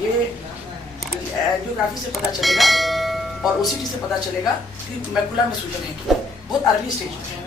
ये एंजियोग्राफी से पता चलेगा और ओसीटी से पता चलेगा कि मैकुला में सूजन है कि बहुत अर्ली स्टेज में है।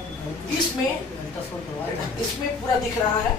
इसमें पूरा दिख रहा है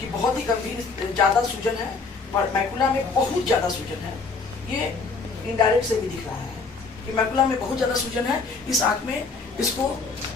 कि बहुत ही गंभीर ज़्यादा सूजन है और मैकुला में बहुत ज़्यादा सूजन है। ये इनडायरेक्ट से भी दिख रहा है कि मैकुला में बहुत ज़्यादा सूजन है। इस आँख में इसको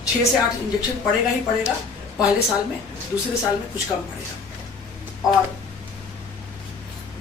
6 से 8 इंजेक्शन पड़ेगा ही पड़ेगा पहले साल में, दूसरे साल में कुछ कम पड़ेगा। और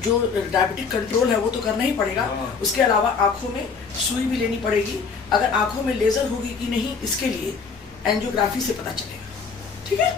जो डायबिटिक कंट्रोल है वो तो करना ही पड़ेगा। उसके अलावा आँखों में सुई भी लेनी पड़ेगी। अगर आँखों में लेज़र होगी कि नहीं इसके लिए एंजियोग्राफी से पता चलेगा। ठीक है।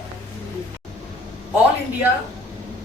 ऑल इंडिया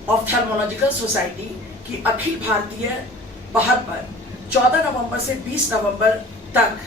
ऑप्थेल्मोलॉजिकल सोसाइटी की अखिल भारतीय पहल पर 14 नवंबर से 20 नवंबर तक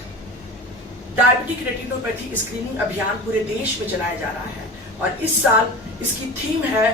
डायबिटिक रेटिनोपैथी स्क्रीनिंग अभियान पूरे देश में चलाया जा रहा है और इस साल इसकी थीम है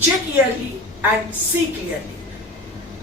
check early and see clearly.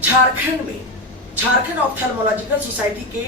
Jharkhand ophthalmological society के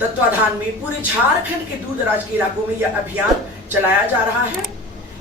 तत्वाधान में पूरे झारखंड के दूर दराज के इलाकों में यह अभियान चलाया जा रहा है।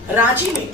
रांची में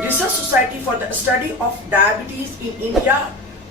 research society for the study of diabetes in India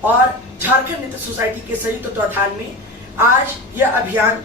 और झारखंड नेत्र सोसाइटी के संयुक्त तत्वाधान में आज यह अभियान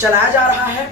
चलाया जा रहा है।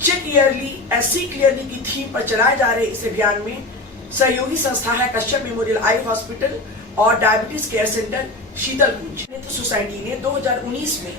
Check early and see clearly की थीम पर चलाए जा रहे इस अभियान में सहयोगी संस्था है कश्यप मेमोरियल आई हॉस्पिटल और डायबिटीज केयर सेंटर शीतलकुंज। नेत्र सोसाइटी ने 2019 में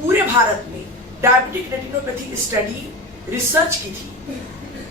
पूरे भारत में डायबिटिक रेटिनोपैथी स्टडी रिसर्च की थी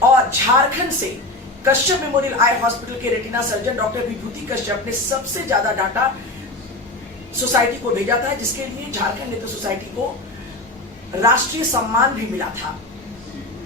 और झारखंड से कश्यप मेमोरियल आई हॉस्पिटल के रेटिना सर्जन डॉक्टर विभूति कश्यप ने सबसे ज्यादा डाटा सोसाइटी को भेजा था, जिसके लिए झारखंड नेत्र सोसाइटी को राष्ट्रीय सम्मान भी मिला था।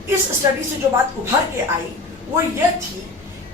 इस स्टडी से जो बात उभर के आई वो यह थी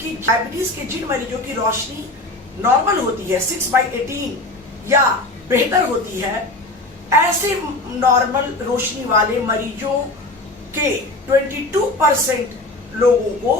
कि डायबिटीज के जिन मरीजों की रोशनी नॉर्मल होती है 6/18 या बेहतर होती है, ऐसे नॉर्मल रोशनी वाले मरीजों के 22% लोगों को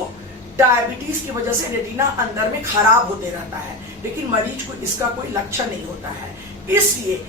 डायबिटीज की वजह से रेटिना अंदर में खराब होते रहता है, लेकिन मरीज को इसका कोई लक्षण नहीं होता है। इसलिए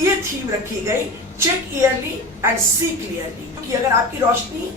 ये थीम रखी गई check early and see clearly. क्योंकि अगर आपकी रोशनी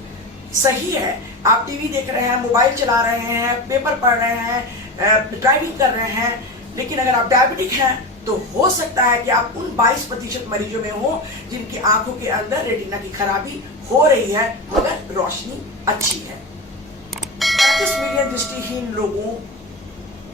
सही है, आप टीवी देख रहे हैं, मोबाइल चला रहे हैं, पेपर पढ़ रहे हैं, ड्राइविंग कर रहे हैं, लेकिन अगर आप डायबिटिक हैं तो हो सकता है कि आप उन 22% मरीजों में हो जिनकी आंखों के अंदर रेटिना की खराबी हो रही है मगर रोशनी अच्छी है। 35 मिलियन दृष्टिहीन लोगों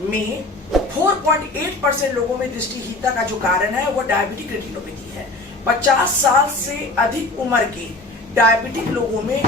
में 4.8% लोगों में दृष्टिहीनता का जो कारण है वो डायबिटिक रेटिनोपैथी है। 50 साल से अधिक उम्र के डायबिटिक लोगों में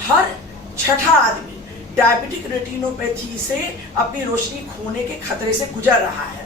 हर छठा आदमी डायबिटिक रेटिनोपैथी से अपनी रोशनी खोने के खतरे से गुजर रहा है।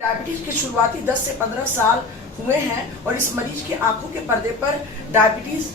डायबिटीज के शुरुआती 10 से 15 साल हुए हैं और इस मरीज की आंखों के पर्दे पर डायबिटीज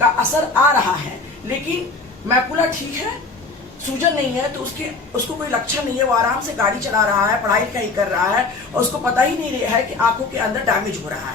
का असर आ रहा है, लेकिन मैकुला ठीक है, सूजन नहीं है, तो उसको कोई लक्षण नहीं है। वो आराम से गाड़ी चला रहा है, पढ़ाई लिखाई कर रहा है और उसको पता ही नहीं है कि आंखों के अंदर डैमेज हो रहा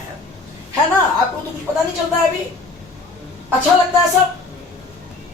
है ना। आपको तो कुछ पता नहीं चलता है, अभी अच्छा लगता है सब,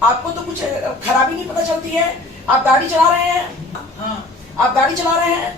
आपको तो कुछ खराबी नहीं पता चलती है। आप गाड़ी चला रहे हैं, आप गाड़ी चला रहे हैं,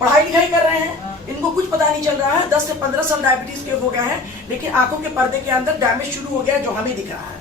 पढ़ाई लिखाई कर रहे हैं, इनको कुछ पता नहीं चल रहा है। 10 से 15 साल डायबिटीज के हो गए हैं, लेकिन आंखों के पर्दे के अंदर डैमेज शुरू हो गया है जो हमें दिख रहा है।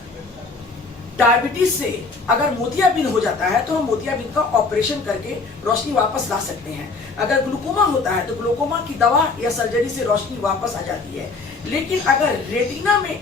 डायबिटीज से अगर मोतियाबिंद हो जाता है तो हम मोतियाबिंद का ऑपरेशन करके रोशनी वापस ला सकते हैं। अगर ग्लूकोमा होता है तो ग्लूकोमा की दवा या सर्जरी से रोशनी वापस आ जाती है। लेकिन अगर रेटिना में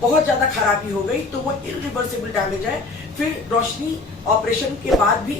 बहुत ज्यादा खराबी हो गई तो वो इरिवर्सिबल डैमेज है, फिर रोशनी ऑपरेशन के बाद भी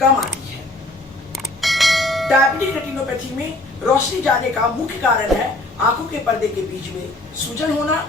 कम आती है। डायबिटिक रेटिनोपैथी में रोशनी जाने का मुख्य कारण है आंखों के पर्दे के बीच में सूजन होना,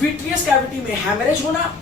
विट्रियस कैविटी में हैमरेज होना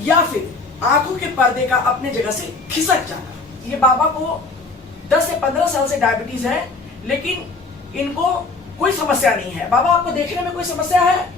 या फिर आंखों के पर्दे का अपने जगह से खिसक जाना। ये बाबा को 10 से 15 साल से डायबिटीज है, लेकिन इनको कोई समस्या नहीं है। बाबा आपको देखने में कोई समस्या है?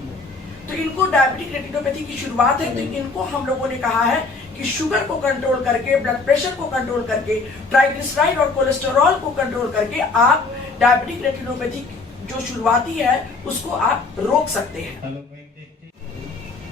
तो इनको डायबिटिक रेटिनोपैथी की शुरुआत है, तो इनको हम लोगों ने कहा है कि शुगर को कंट्रोल करके, ब्लड प्रेशर को कंट्रोल करके, ट्राइग्लिसराइड और कोलेस्टेरॉल को कंट्रोल करके आप डायबिटिक रेटिनोपैथी जो शुरुआती है उसको आप रोक सकते हैं।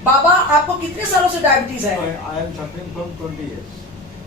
बाबा आपको कितने सालों से डायबिटीज है? I am suffering from 20 years.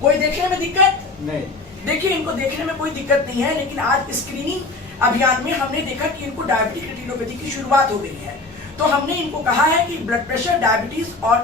कोई देखने में दिक्कत नहीं। देखिए, इनको देखने में कोई दिक्कत नहीं है, लेकिन आज स्क्रीनिंग अभियान में हमने देखा कि इनको डायबिटिक रेटिनोपैथी की शुरुआत हो गई है। तो हमने इनको कहा है कि ब्लड प्रेशर, डायबिटीज और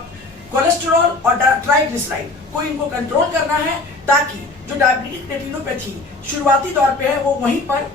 कोलेस्टेरॉल और ट्राइग्लिसराइड को इनको कंट्रोल करना है, ताकि जो डायबिटिक रेटिनोपैथी शुरुआती दौर पे है वो वहीं पर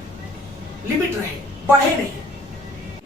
लिमिट रहे, बढ़े नहीं।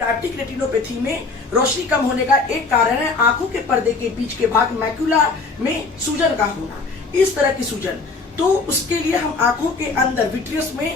डायबिटिक रेटिनोपैथी में रोशनी कम होने का एक कारण है आंखों के पर्दे के बीच के भाग मैक्यूला में सूजन का होना। इस तरह की सूजन, तो उसके लिए हम आंखों के अंदर विट्रियस में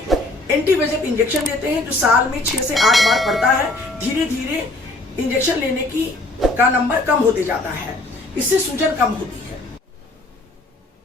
एंटी-VEGF इंजेक्शन देते हैं जो साल में 6 से 8 बार पड़ता है। धीरे धीरे इंजेक्शन लेने की का नंबर कम होते जाता है, इससे सूजन कम होती है।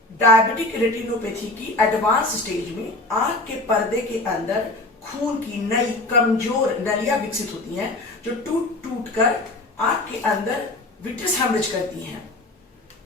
डायबिटिक रेटिनोपैथी की एडवांस स्टेज में आंख के पर्दे के अंदर खून की नई कमजोर नलियां विकसित होती हैं जो टूट टूट कर आंख के अंदर विट्रियस हेमरेज करती हैं।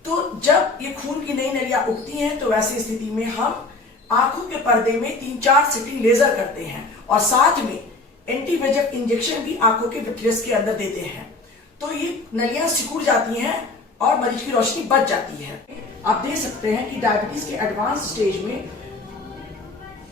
तो जब ये खून की नई नलियां उगती हैं तो वैसी स्थिति में हम आंखों के पर्दे में 3-4 सिटिंग लेजर करते हैं और साथ में एंटी-VEGF इंजेक्शन भी आंखों के विट्रियस के अंदर देते हैं। तो ये नलियां सिकुड़ जाती हैं और मरीज की रोशनी बच जाती है। आप देख सकते हैं कि डायबिटीज के एडवांस स्टेज में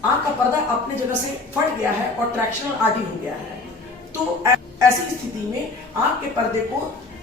आंख का पर्दा अपने जगह से फट गया है और ट्रैक्शनल आदि हो गया है। तो ऐसी स्थिति में आंख के पर्दे को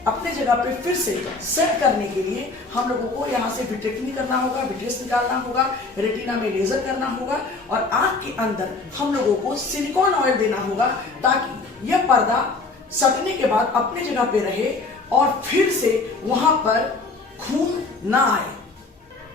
अपने जगह पे फिर से सेट करने के लिए हम लोगों को यहाँ से विट्रेक्टमी करना होगा, विट्रियस निकालना होगा, रेटिना में लेजर करना होगा और आंख के अंदर हम लोगों को सिलिकॉन ऑयल देना होगा ताकि यह पर्दा सटने के बाद अपने जगह पे रहे और फिर से वहां पर खून ना आए।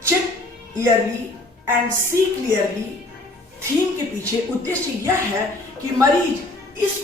Check early and see clearly theme के पीछे उद्देश्य यह है कि मरीज इस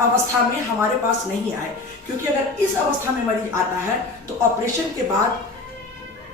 अवस्था में हमारे पास नहीं आए, क्योंकि अगर इस अवस्था में मरीज आता है तो ऑपरेशन के बाद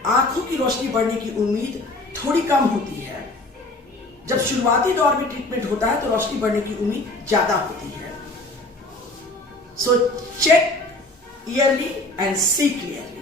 आंखों की रोशनी बढ़ने की उम्मीद थोड़ी कम होती है। जब शुरुआती दौर में ट्रीटमेंट होता है तो रोशनी बढ़ने की उम्मीद ज्यादा होती है। So check early and see clearly.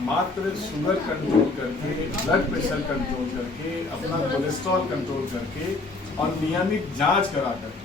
मात्र शुगर कंट्रोल करके, ब्लड प्रेशर कंट्रोल करके, अपना कोलेस्ट्रॉल कंट्रोल करके और नियमित जांच करा करके,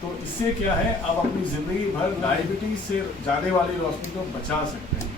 तो इससे क्या है, आप अपनी जिंदगी भर डायबिटीज से जाने वाली रोशनी को बचा सकते हैं।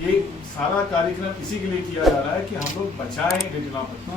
ये सारा कार्यक्रम इसी के लिए किया जा रहा है कि हम लोग बचाएं रेटिनोपैथी।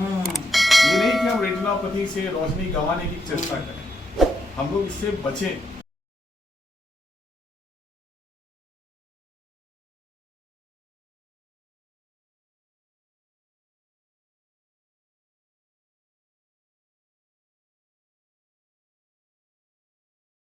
ये नहीं कि हम रेटिनोपैथी से रोशनी गंवाने की चेष्टा करें, हम लोग इससे बचें।